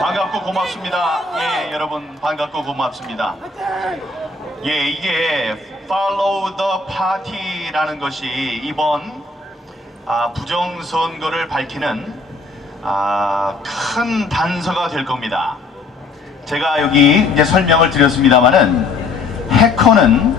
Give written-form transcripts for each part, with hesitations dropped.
반갑고 고맙습니다. 예, 여러분 반갑고 고맙습니다. 예, 이게 Follow the Party라는 것이 이번 부정선거를 밝히는 큰 단서가 될 겁니다. 제가 여기 이제 설명을 드렸습니다만은 해커는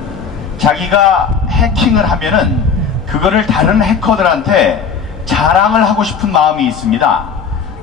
자기가 해킹을 하면은 그거를 다른 해커들한테 자랑을 하고 싶은 마음이 있습니다.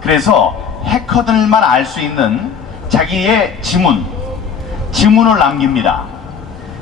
그래서 해커들만 알 수 있는 자기의 지문을 남깁니다.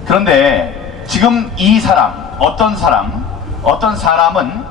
그런데 지금 이 사람, 어떤 사람은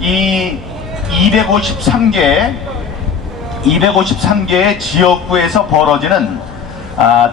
이 253개의 지역구에서 벌어지는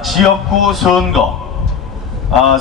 지역구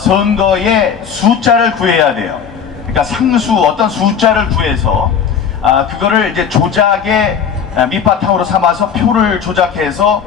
선거의 숫자를 구해야 돼요. 그러니까 상수 어떤 숫자를 구해서 그거를 이제 조작의 밑바탕으로 삼아서 표를 조작해서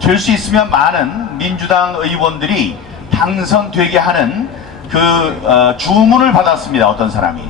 될 수 있으면 많은 민주당 의원들이 당선되게 하는 그 주문을 받았습니다. 어떤 사람이.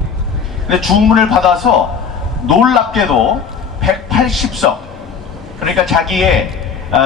근데 주문을 받아서 놀랍게도 180석, 그러니까 자기의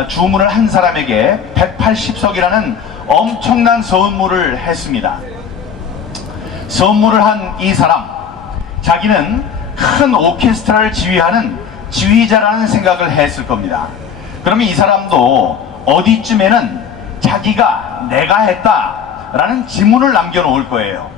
주문을 한 사람에게 180석이라는 엄청난 선물을 했습니다. 선물을 한 이 사람, 자기는 큰 오케스트라를 지휘하는 지휘자라는 생각을 했을 겁니다. 그러면 이 사람도 어디쯤에는 자기가 내가 했다라는 지문을 남겨놓을 거예요.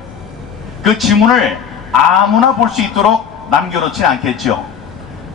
그 지문을 아무나 볼 수 있도록 남겨놓진 않겠죠.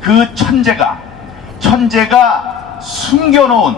그 천재가 숨겨놓은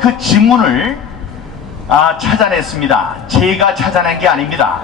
그 지문을 찾아냈습니다. 제가 찾아낸 게 아닙니다.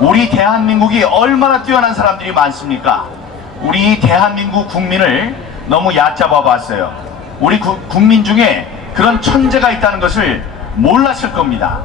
우리 대한민국이 얼마나 뛰어난 사람들이 많습니까? 우리 대한민국 국민을 너무 얕잡아 봤어요. 우리 국민 중에 그런 천재가 있다는 것을 몰랐을 겁니다.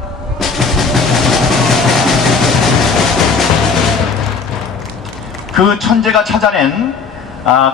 그 천재가 찾아낸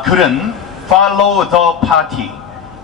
글은 Follow the Party,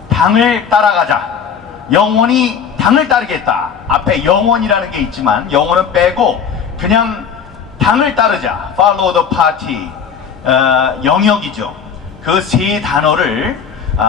당을 따라가자, 영원히 당을 따르겠다. 앞에 영원이라는 게 있지만 영원은 빼고 그냥 당을 따르자, Follow the Party, 영역이죠. 그 세 단어를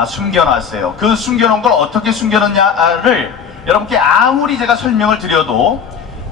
숨겨놨어요. 그 숨겨놓은 걸 어떻게 숨겨놓냐를 여러분께 아무리 제가 설명을 드려도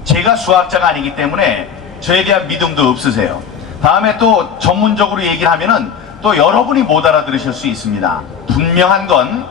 제가 수학자가 아니기 때문에 저에 대한 믿음도 없으세요. 다음에 또 전문적으로 얘기를 하면은 또 여러분이 못 알아들으실 수 있습니다. 분명한 건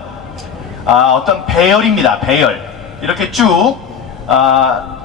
어떤 배열입니다. 배열. 이렇게 쭉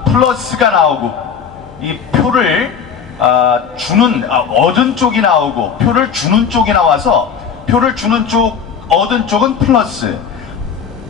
플러스가 나오고 이 표를 얻은 쪽이 나오고 표를 주는 쪽이 나와서 표를 주는 쪽, 얻은 쪽은 플러스,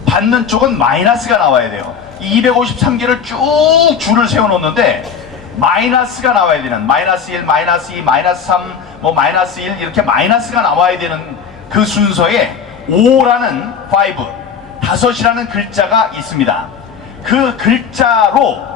받는 쪽은 마이너스가 나와야 돼요. 이 253개를 쭉 줄을 세워놓는데 마이너스가 나와야 되는, 마이너스 1, 마이너스 2, 마이너스 3, 뭐 마이너스 1 이렇게 마이너스가 나와야 되는 그 순서에 5라는 5이라는 글자가 있습니다. 그 글자로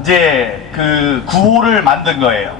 이제 그 구호를 만든 거예요.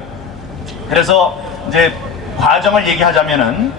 그래서 이제 과정을 얘기하자면은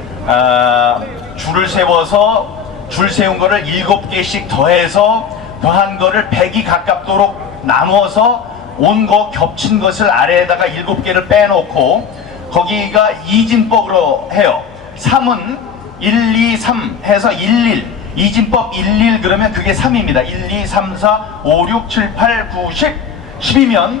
줄을 세워서 줄 세운 거를 7개씩 더해서 더한 거를 100이 가깝도록 나누어서 온 거 겹친 것을 아래에다가 7개를 빼놓고 거기가 이진법으로 해요. 3은 1, 2, 3 해서 11, 이진법 11 그러면 그게 3입니다. 1, 2, 3, 4, 5, 6, 7, 8, 9, 10 10이면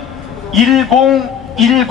10, 10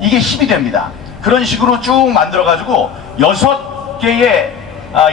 이게 10이 됩니다. 그런 식으로 쭉 만들어 가지고 6개의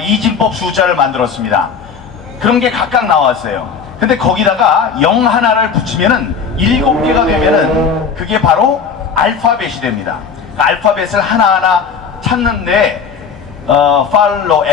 이진법 숫자를 만들었습니다. 그런 게 각각 나왔어요. 근데 거기다가 0 하나를 붙이면은 7개가 되면은 그게 바로 알파벳이 됩니다. 그 알파벳을 하나하나 찾는데 follow,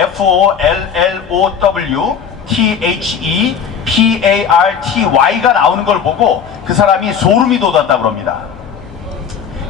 F-O-L-L-O-W, T-H-E, P-A-R-T-Y가 나오는 걸 보고 그 사람이 소름이 돋았다고 합니다.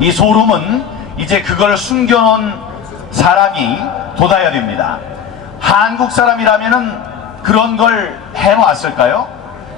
이 소름은 이제 그걸 숨겨놓은 사람이 돋아야 됩니다. 한국 사람이라면은 그런 걸 해놨을까요?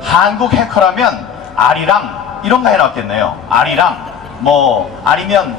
한국 해커라면 아리랑 이런 거 해놨겠네요. 아리랑 뭐 아니면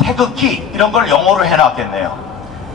태극기 이런 걸 영어로 해놨겠네요.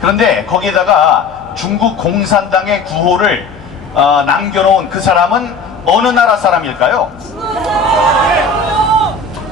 그런데 거기에다가 중국 공산당의 구호를 남겨놓은 그 사람은 어느 나라 사람일까요?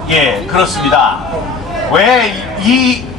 예, 그렇습니다. 왜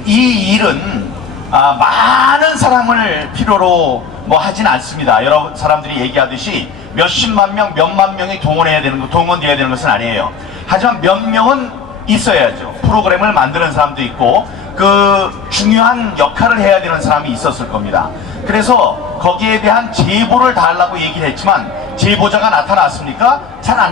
이 일은 많은 사람을 필요로 뭐 하진 않습니다. 여러 사람들이 얘기하듯이 몇십만 명, 몇만 명이 동원돼야 되는 것은 아니에요. 하지만 몇 명은 있어야죠. 프로그램을 만드는 사람도 있고 그 중요한 역할을 해야 되는 사람이 있었을 겁니다. 그래서 거기에 대한 제보를 달라고 얘기를 했지만 제보자가 나타났습니까? 잘 안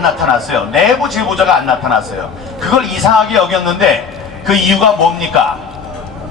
나타났어요. 내부 제보자가 안 나타났어요. 그걸 이상하게 여겼는데 그 이유가 뭡니까?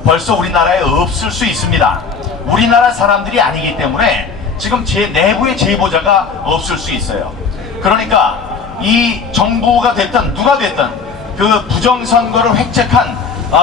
벌써 우리나라에 없을 수 있습니다. 우리나라 사람들이 아니기 때문에 지금 제 내부의 제보자가 없을 수 있어요. 그러니까 이 정부가 됐든 누가 됐든 그 부정선거를 획책한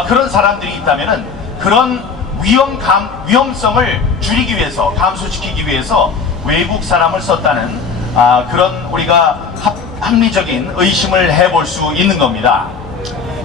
그런 사람들이 있다면은 그런 위험성을 줄이기 위해서, 감소시키기 위해서 외국 사람을 썼다는 그런 우리가 합리적인 의심을 해볼 수 있는 겁니다.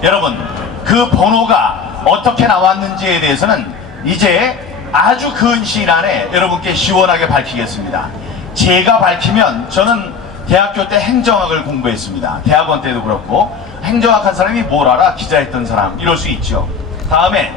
여러분, 그 번호가 어떻게 나왔는지에 대해서는 이제 아주 근 시일 안에 여러분께 시원하게 밝히겠습니다. 제가 밝히면, 저는 대학교 때 행정학을 공부했습니다. 대학원 때도 그렇고, 행정학 한 사람이 뭘 알아? 기자했던 사람, 이럴 수 있죠. 다음에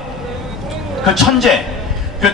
그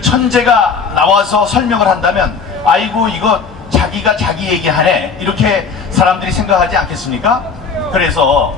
천재가 나와서 설명을 한다면 아이고 이거 자기가 자기 얘기하네, 이렇게 사람들이 생각하지 않겠습니까? 그래서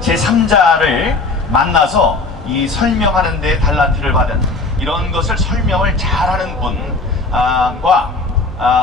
제3자를 만나서 이 설명하는 데 달란트를 받은, 이런 것을 설명을 잘하는 분과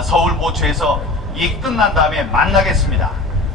서울모처에서 이 끝난 다음에 만나겠습니다.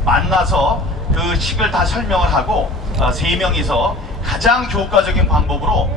만나서 그 식을 다 설명을 하고 세 명이서 가장 효과적인 방법으로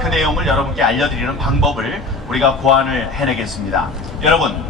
그 내용을 여러분께 알려드리는 방법을 우리가 고안을 해내겠습니다. 여러분,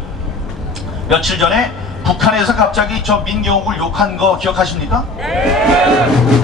며칠 전에 북한에서 갑자기 저 민경욱을 욕한 거 기억하십니까?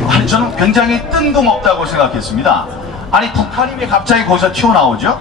아니, 저는 굉장히 뜬금없다고 생각했습니다. 아니, 북한이 왜 갑자기 거기서 튀어나오죠?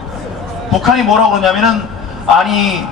북한이 뭐라고 그러냐면은, 아니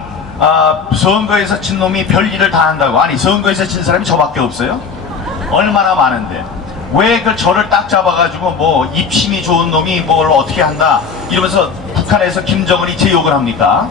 선거에서 진 놈이 별일을 다 한다고. 아니, 선거에서 진 사람이 저밖에 없어요? 얼마나 많은데 왜 그 저를 딱 잡아가지고 뭐 입심이 좋은 놈이 뭘 어떻게 한다 이러면서 북한에서 김정은이 제 욕을 합니까?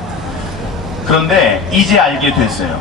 그런데 이제 알게 됐어요.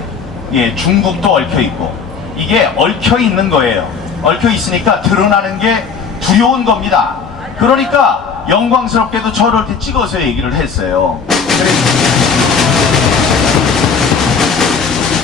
예, 중국도 얽혀있고 이게 얽혀있는 거예요. 얽혀있으니까 드러나는 게 두려운 겁니다. 그러니까 영광스럽게도 저를 이렇게 찍어서 얘기를 했어요.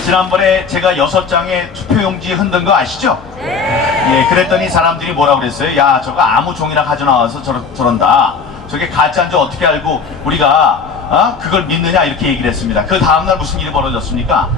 지난번에 제가 6장의 투표용지 흔든 거 아시죠? 예, 그랬더니 사람들이 뭐라고 그랬어요? 야, 저거 아무 종이나 가져나와서 저런다. 저게 가짜인지 어떻게 알고 우리가 그걸 믿느냐, 이렇게 얘기를 했습니다. 그 다음날 무슨 일이 벌어졌습니까?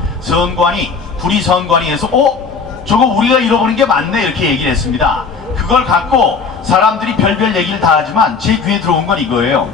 구리 선관위에서 저거 우리가 잃어버린 게 맞네, 이렇게 얘기를 했습니다. 그걸 갖고 사람들이 별별 얘기를 다 하지만 제 귀에 들어온 건 이거예요.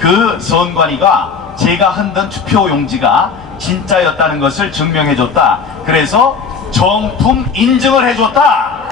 그 선관위가 제가 흔든 투표용지가 진짜였다는 것을 증명해줬다. 그래서 정품 인증을 해줬다.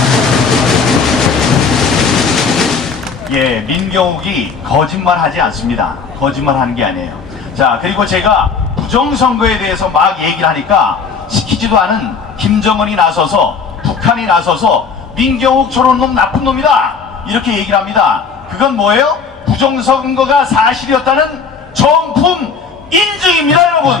예, 민경욱이 거짓말하지 않습니다. 거짓말하는 게 아니에요. 자, 그리고 제가 부정선거에 대해서 막 얘기를 하니까 시키지도 않은 김정은이 나서서, 북한이 나서서 민경욱 저런 놈 나쁜 놈이다, 이렇게 얘기를 합니다. 그건 뭐예요? 부정선거가 사실이었다는 정품 인증입니다, 여러분.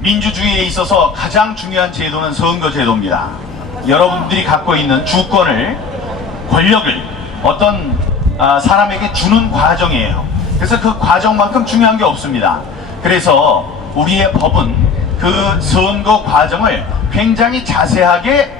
민주주의에 있어서 가장 중요한 제도는 선거제도입니다. 여러분들이 갖고 있는 주권을, 권력을 어떤 사람에게 주는 과정이에요. 그래서 그 과정만큼 중요한 게 없습니다. 그래서 우리의 법은 그 선거 과정을 굉장히 자세하게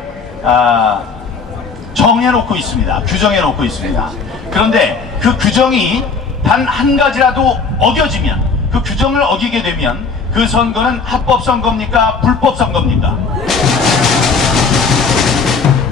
정해놓고 있습니다. 규정해놓고 있습니다. 그런데 그 규정이 단 한 가지라도 어겨지면, 그 규정을 어기게 되면 그 선거는 합법 선거입니까? 불법 선거입니까?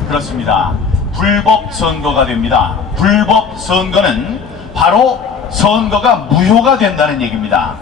그렇습니다. 불법 선거가 됩니다. 불법 선거는 바로 선거가 무효가 된다는 얘기입니다.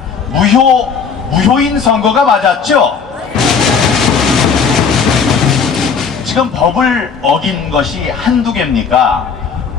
무효인 선거가 맞았죠? 지금 법을 어긴 것이 한두 개입니까?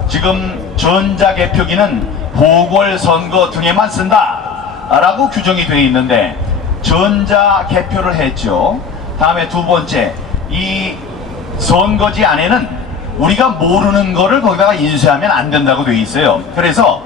지금 전자개표기는 보궐선거 등에만 쓴다 라고 규정이 되어 있는데 전자 개표를 했죠. 다음에 두 번째, 이 선거지 안에는 우리가 모르는 거를 거기다가 인쇄하면 안 된다고 되어 있어요. 그래서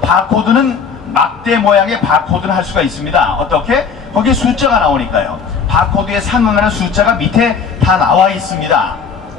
바코드는 막대 모양의 바코드를 할 수가 있습니다. 어떻게? 거기에 숫자가 나오니까요. 바코드에 상응하는 숫자가 밑에 다 나와 있습니다.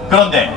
그런데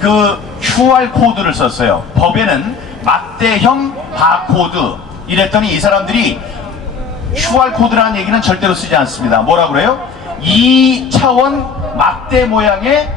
그 QR코드를 썼어요. 법에는 막대형 바코드 이랬더니 이 사람들이 QR코드라는 얘기는 절대로 쓰지 않습니다. 뭐라 그래요? 2차원 막대 모양의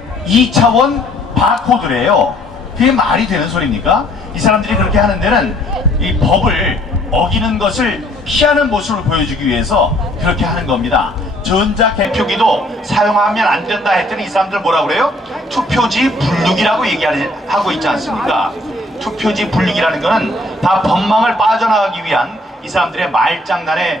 2차원 바코드래요. 그게 말이 되는 소리입니까? 이 사람들이 그렇게 하는 데는 이 법을 어기는 것을 피하는 모습을 보여주기 위해서 그렇게 하는 겁니다. 전자개표기도 사용하면 안 된다 했더니 이 사람들 뭐라 그래요? 투표지 분류기라고 얘기하고 있지 않습니까? 투표지 분류기라는 거는 다 법망을 빠져나가기 위한 이 사람들의 말장난에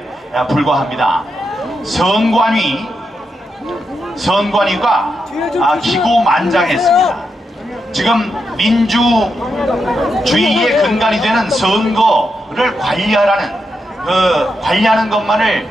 불과합니다. 선관위가 기고만장했습니다. 지금 민주주의의 근간이 되는 선거를 관리하는 것만을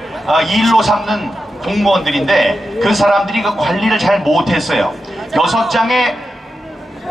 일로 삼는 공무원들인데 그 사람들이 그 관리를 잘 못했어요. 6장의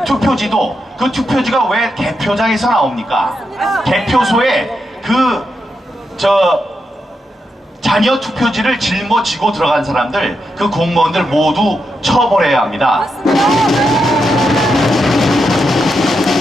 투표지도 그 투표지가 왜 개표장에서 나옵니까? 개표소에 자녀 투표지를 짊어지고 들어간 사람들, 그 공무원들 모두 처벌해야 합니다.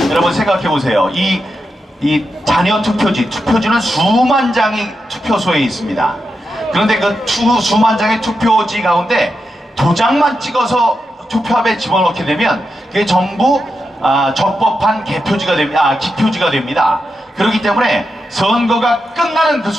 여러분 생각해 보세요. 이 자녀 투표지는 수만 장이 투표소에 있습니다. 그런데 그 수만 장의 투표지 가운데 도장만 찍어서 투표함에 집어넣게 되면 그게 전부 적법한 기표지가 됩니다. 그렇기 때문에 선거가 끝나는 그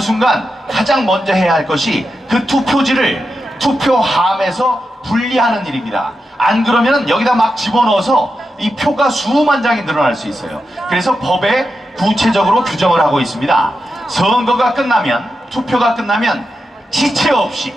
순간 가장 먼저 해야 할 것이 그 투표지를 투표함에서 분리하는 일입니다. 안 그러면 여기다 막 집어넣어서 이 표가 수만 장이 늘어날 수 있어요. 그래서 법에 구체적으로 규정을 하고 있습니다. 선거가 끝나면, 투표가 끝나면 지체 없이,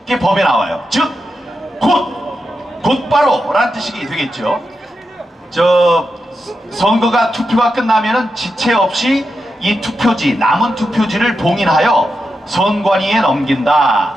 그게 법에 나와요. 즉 곧바로 라는 뜻이 되겠죠. 선거가 투표가 끝나면은 지체 없이 이 남은 투표지를 봉인하여 선관위에 넘긴다.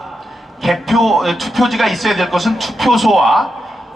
투표지가 있어야 될 것은 투표소와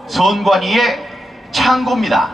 선관위의 창고입니다.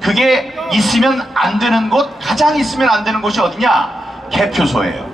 그게 있으면 안 되는 가장 있으면 안 되는 곳이 어디냐? 개표소예요.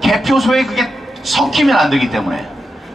개표소에 그게 섞이면 안 되기 때문에.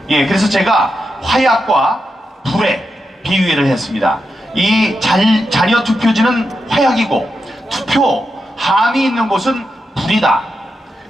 그래서 제가 화약과 불에 비유를 했습니다. 이 자녀 투표지는 화약이고 투표함이 있는 곳은 불이다.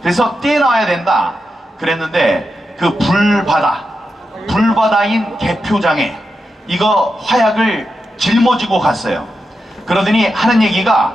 그래서 떼놔야 된다 그랬는데 그 불바다인 개표장에 이거 화약을 짊어지고 갔어요. 그러더니 하는 얘기가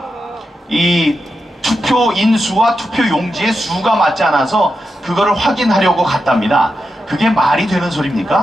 이 투표 인수와 투표 용지의 수가 맞지 않아서 그거를 확인하려고 갔답니다. 그게 말이 되는 소리입니까?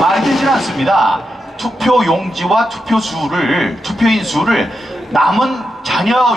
말이 되진 않습니다. 투표 용지와 투표인 수를 남은 자녀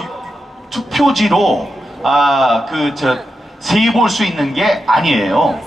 투표지로 세볼 수 있는 게 아니에요.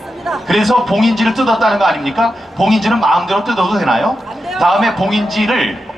그래서 봉인지를 뜯었다는 거 아닙니까? 봉인지는 마음대로 뜯어도 되나요? 다음에 봉인지를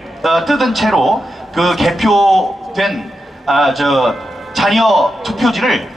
뜯은 채로 그 개표된 자녀 투표지를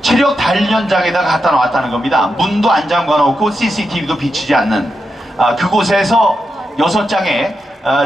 체력 단련장에다가 갖다 놨다는 겁니다. 문도 안 잠가 놓고 CCTV도 비치지 않는 그곳에서 6장에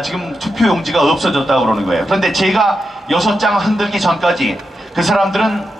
지금 투표용지가 없어졌다고 그러는 거예요. 그런데 제가 6장 흔들기 전까지 그 사람들은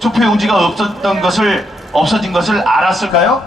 투표용지가 없어진 것을 알았을까요?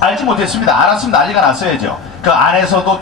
알지 못했습니다. 알았으면 난리가 났어야죠. 그 안에서도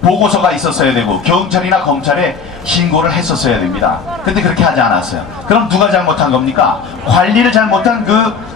보고서가 있었어야 되고 경찰이나 검찰에 신고를 했었어야 됩니다. 근데 그렇게 하지 않았어요. 그럼 누가 잘못한 겁니까? 관리를 잘못한 그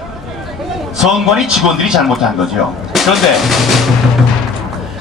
선관위 직원들이 잘못한 거죠. 그런데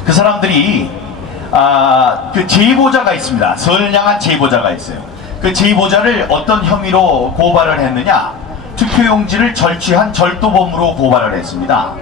그 사람들이 그 제보자가 있습니다. 선량한 제보자가 있어요. 그 제보자를 어떤 혐의로 고발을 했느냐? 투표용지를 절취한 절도범으로 고발을 했습니다.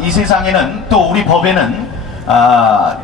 이 세상에는 또 우리 법에는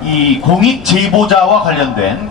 이 공익제보자와 관련된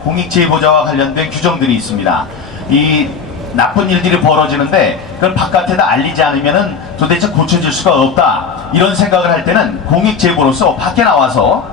규정들이 있습니다. 이 나쁜 일들이 벌어지는데 그걸 바깥에다 알리지 않으면은 도대체 고쳐질 수가 없다. 이런 생각을 할 때는 공익제보로서 밖에 나와서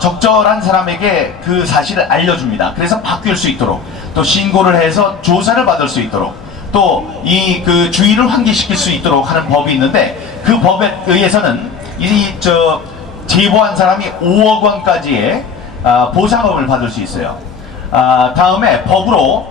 적절한 사람에게 그 사실을 알려줍니다. 그래서 바뀔 수 있도록, 또 신고를 해서 조사를 받을 수 있도록, 또 이 그 주의를 환기시킬 수 있도록 하는 법이 있는데, 그 법에 의해서는 제보한 사람이 5억 원까지의 보상금을 받을 수 있어요. 다음에 법으로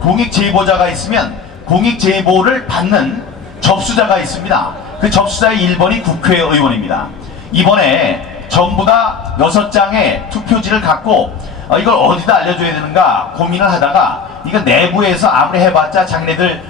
공익 제보자가 있으면 공익 제보를 받는 접수자가 있습니다. 그 접수자의 1번이 국회의원입니다. 이번에 전부 다 6장의 투표지를 갖고 이걸 어디다 알려줘야 되는가 고민을 하다가, 이거 내부에서 아무리 해봤자 자기네들이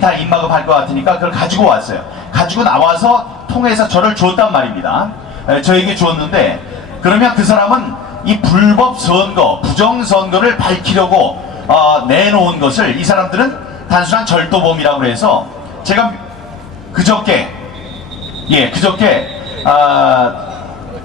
다 입막음 할 것 같으니까 그걸 가지고 왔어요. 가지고 나와서 통해서 저를 줬단 말입니다. 저에게 줬는데, 그러면 그 사람은 이 불법 선거, 부정 선거를 밝히려고 내놓은 것을 이 사람들은 단순한 절도범이라고 해서, 제가 그저께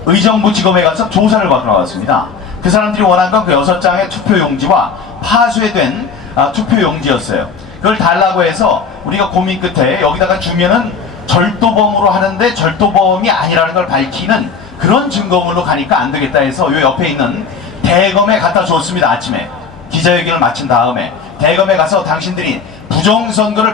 의정부지검에 가서 조사를 받고 나왔습니다. 그 사람들이 원한 건 그 6장의 투표용지와 파쇄된 투표용지였어요. 그걸 달라고 해서 우리가 고민 끝에 여기다가 주면은 절도범으로 하는데 절도범이 아니라는 걸 밝히는 그런 증거물로 가니까 안 되겠다 해서 요 옆에 있는 대검에 갖다 줬습니다. 아침에 기자회견을 마친 다음에 대검에 가서 당신들이 부정선거를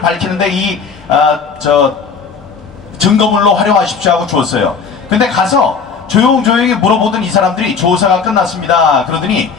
밝히는데 이 증거물로 활용하십시오 하고 줬어요. 근데 가서 조용조용히 물어보던 이 사람들이 조사가 끝났습니다 그러더니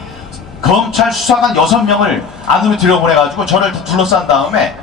검찰 수사관 6명을 안으로 들여보내가지고 저를 둘러싼 다음에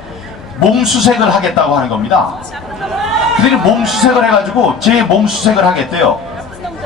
몸수색을 하겠다고 하는 겁니다. 그들이 몸수색을 해가지고 제 몸수색을 하겠대요.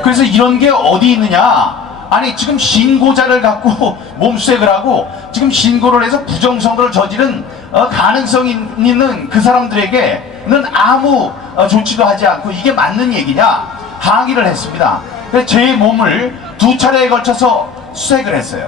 그래서 이런 게 어디 있느냐, 아니 지금 신고자를 갖고 몸수색을 하고 지금 신고를 해서 부정선거를 저지른 가능성이 있는 그 사람들에게는 아무 조치도 하지 않고 이게 맞는 얘기냐 항의를 했습니다. 그래서 제 몸을 2차례에 걸쳐서 수색을 했어요.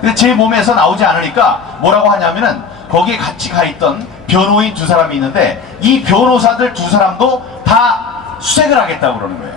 근데 제 몸에서 나오지 않으니까 뭐라고 하냐면은 거기에 같이 가 있던 변호인 2사람이 있는데 이 변호사들 2사람도 다 수색을 하겠다고 그러는 거예요.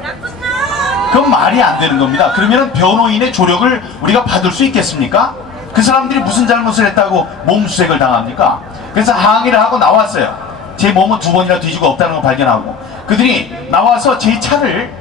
그건 말이 안 되는 겁니다. 그러면은 변호인의 조력을 우리가 받을 수 있겠습니까? 그 사람들이 무슨 잘못을 했다고 몸수색을 당합니까? 그래서 항의를 하고 나왔어요. 제 몸은 2번이나 뒤지고 없다는 걸 발견하고, 그들이 나와서 제 차를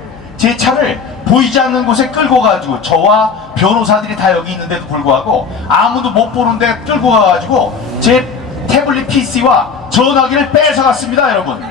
보이지 않는 곳에 끌고 가지고, 저와 변호사들이 다 여기 있는데도 불구하고 아무도 못 보는데 끌고 가가지고 제 태블릿 PC와 전화기를 뺏어갔습니다. 여러분,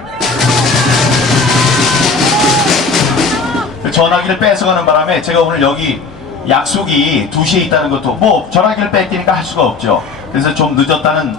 전화기를 뺏어가는 바람에 제가 오늘 여기 약속이 2시에 있다는 것도 뭐 전화기를 뺏기니까 할 수가 없죠. 그래서 좀 늦었다는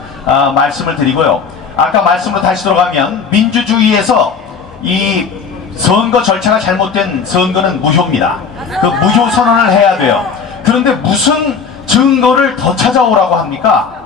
말씀을 드리고요. 아까 말씀으로 다시 돌아가면, 민주주의에서 이 선거 절차가 잘못된 선거는 무효입니다. 그 무효 선언을 해야 돼요. 그런데 무슨 증거를 더 찾아오라고 합니까?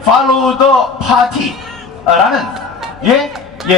Follow the party라는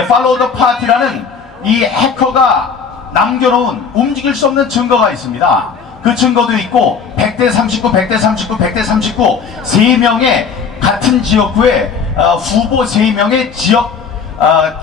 Follow the party라는 이 해커가 남겨놓은 움직일 수 없는 증거가 있습니다. 그 증거도 있고 100대 39, 100대 39, 100대 39 3명의 같은 지역구에 후보 3명의 지역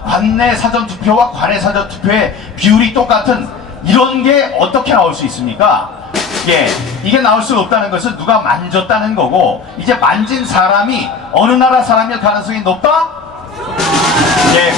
관내 사전투표와 관외 사전투표의 비율이 똑같은 이런 게 어떻게 나올 수 있습니까? 이게 나올 수 없다는 것은 누가 만졌다는 거고, 이제 만진 사람이 어느 나라 사람일 가능성이 높다?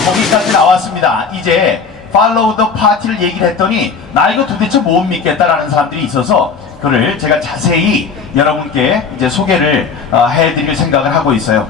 거기까지 나왔습니다. 이제 Follow the Party를 얘기를 했더니 나 이거 도대체 못 믿겠다라는 사람들이 있어서 그를 제가 자세히 여러분께 이제 소개를 해드릴 생각을 하고 있어요.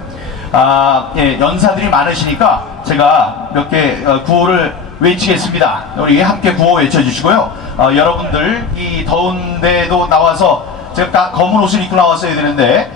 연사들이 많으시니까 제가 몇 개 구호를 외치겠습니다. 우리 함께 구호 외쳐주시고요. 여러분들 이 더운데도 나와서 제가 검은 옷을 입고 나왔어야 되는데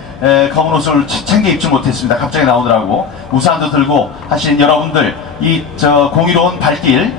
검은 옷을 챙겨 입지 못했습니다. 갑자기 나오더라고. 우산도 들고 하신 여러분들, 이 공의로운 발길이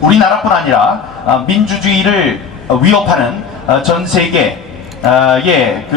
우리나라뿐 아니라 민주주의를 위협하는 전 세계의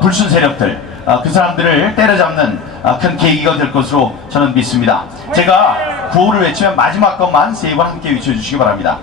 불순 세력들, 그 사람들을 때려잡는 큰 계기가 될 것으로 저는 믿습니다. 제가 구호를 외치면 마지막 것만 3번 함께 외쳐주시기 바랍니다.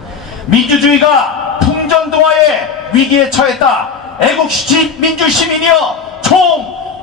민주주의가 풍전등화의 위기에 처했다. 애국시민 민주시민이여 총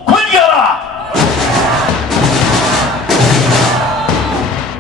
권리하라.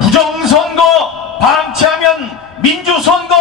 부정선거 방치하면 민주선거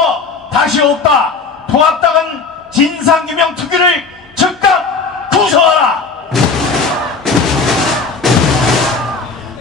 다시 없다. 통합당은 진상규명 특위를 즉각 구성하라.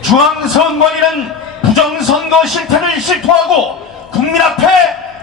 중앙선관위는 부정선거 실태를 실토하고 국민 앞에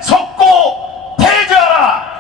섰고 대저하라.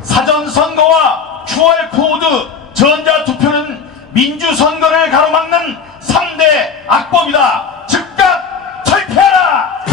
사전선거와 QR코드 전자투표는 민주선거를 가로막는 3대 악법이다. 즉각 철폐하라.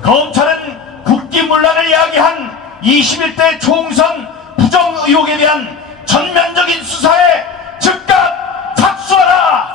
검찰은 국기문란을 야기한 21대 총선 부정 의혹에 대한 전면적인 수사에 즉각 착수하라.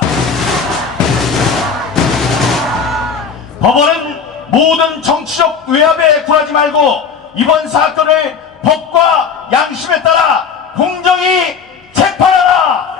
법원은 모든 정치적 외압에 굴하지 말고 이번 사건을 법과 양심에 따라 공정히 재판하라.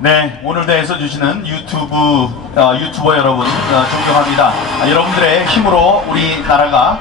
네, 오늘도 애써주시는 유튜버 여러분 존경합니다. 여러분들의 힘으로 우리나라가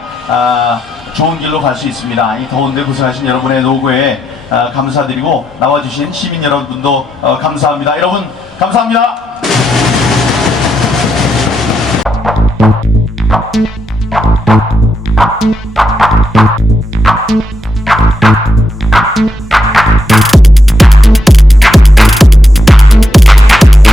좋은 길로 갈 수 있습니다. 이 더운데 고생하신 여러분의 노고에 감사드리고 나와주신 시민 여러분도 감사합니다. 여러분 감사합니다.